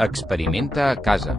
Experimenta a casa.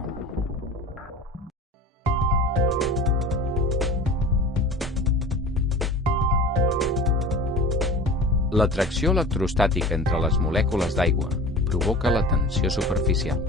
L'atracció electrostàtica entre les molècules d'aigua provoca la tensió superficial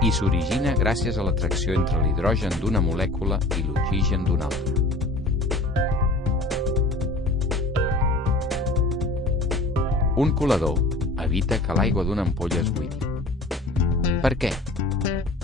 i s'origina gràcies a l'atracció entre l'hidrogen d'una molècula i l'oxigen d'una altra. Un colador evita que l'aigua d'una ampolla es buidi. Per què?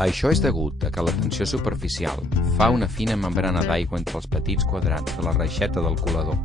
Això és degut a que la tensió superficial fa una fina membrana d'aigua entre els petits quadrats de la reixeta del colador,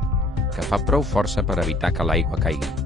que fa prou força per evitar que l'aigua caigui.